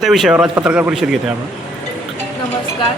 त्या विषयावर आज पत्रकार परिषद घेते आपण. नमस्कार.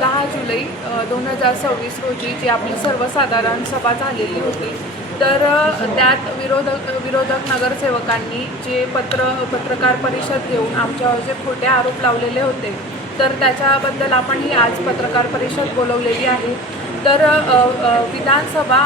10 जुलै 2026 रोजी जी आपली सर्वसाधारण सभा झालेली होती, तर त्यात विरोधक नगरसेवकांनी जे पत्रकार परिषद घेऊन आमच्यावर जे खोटे आरोप लावलेले होते, तर त्याच्याबद्दल आपण ही आज पत्रकार परिषद बोलवलेली आहे. तर विधानसभा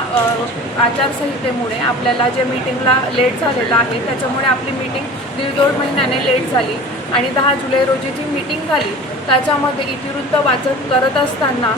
आचारसंहितेमुळे आपल्याला जे मीटिंगला लेट झालेलं आहे, त्याच्यामुळे आपली मीटिंग 1.5 महिन्याने लेट झाली आणि 10 जुलै रोजी जी मीटिंग झाली त्याच्यामध्ये इतिवृत्त वाचन करत असताना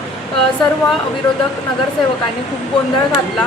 सर्व विरोधक नगरसेवकांनी खूप गोंधळ घातला.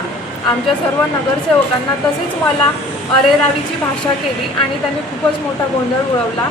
आमच्या सर्व नगरसेवकांना तसेच मला अरेरावीची भाषा केली आणि त्यांनी खूपच मोठा गोंधळ उडवला.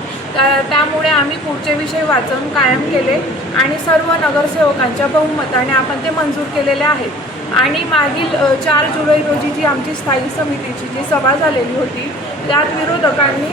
त्यामुळे आम्ही पुढचे विषय वाचन कायम केले आणि सर्व नगरसेवकांच्या बहुमताने आपण ते मंजूर केलेले आहेत. आणि मागील 4 जुलै रोजी जी आमची स्थायी समितीची जी सभा झालेली होती, त्यात विरोधकांनी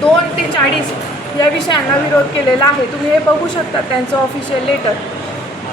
2 ते 40 या विषयांना विरोध केलेला आहे. तुम्ही हे बघू शकता त्यांचं ऑफिशियल लेटर.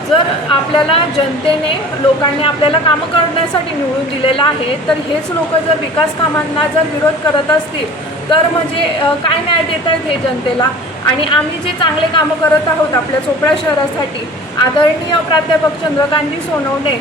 जर आपल्याला जनतेने लोकांनी आपल्याला कामं करण्यासाठी निवडून दिलेलं आहे, तर हेच लोक जर विकास कामांना जर विरोध करत असतील तर म्हणजे काय न्याय देत आहेत हे जनतेला. आणि आम्ही जे चांगले कामं करत आहोत आपल्या चोपडा शहरासाठी, आदरणीय प्राध्यापक चंद्रकांतजी सोनवणे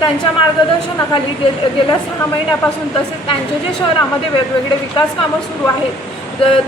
त्यांच्या मार्गदर्शनाखाली गेल्या 6 महिन्यापासून, तसेच त्यांचे जे शहरामध्ये वेगवेगळे विकास कामं सुरू आहेत,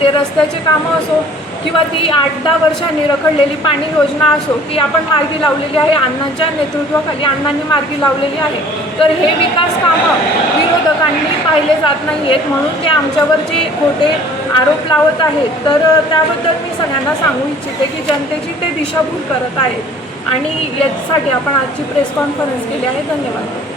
ते रस्त्याचे कामं असो किंवा ती 8-10 वर्षांनी रखडलेली पाणी योजना असो, ती आपण मार्गी लावलेली आहे. अण्णांच्या नेतृत्वाखाली अण्णांनी मार्गी लावलेली आहे. तर हे विकास कामं विरोधकांनी पाहिले जात नाही आहेत, म्हणून ते आमच्यावर जे खोटे आरोप लावत आहेत. तर त्याबद्दल मी सगळ्यांना सांगू इच्छिते की जनतेची ते दिशाभूल करत आहेत आणि यासाठी आपण आजची प्रेस कॉन्फरन्स केली आहे. धन्यवाद.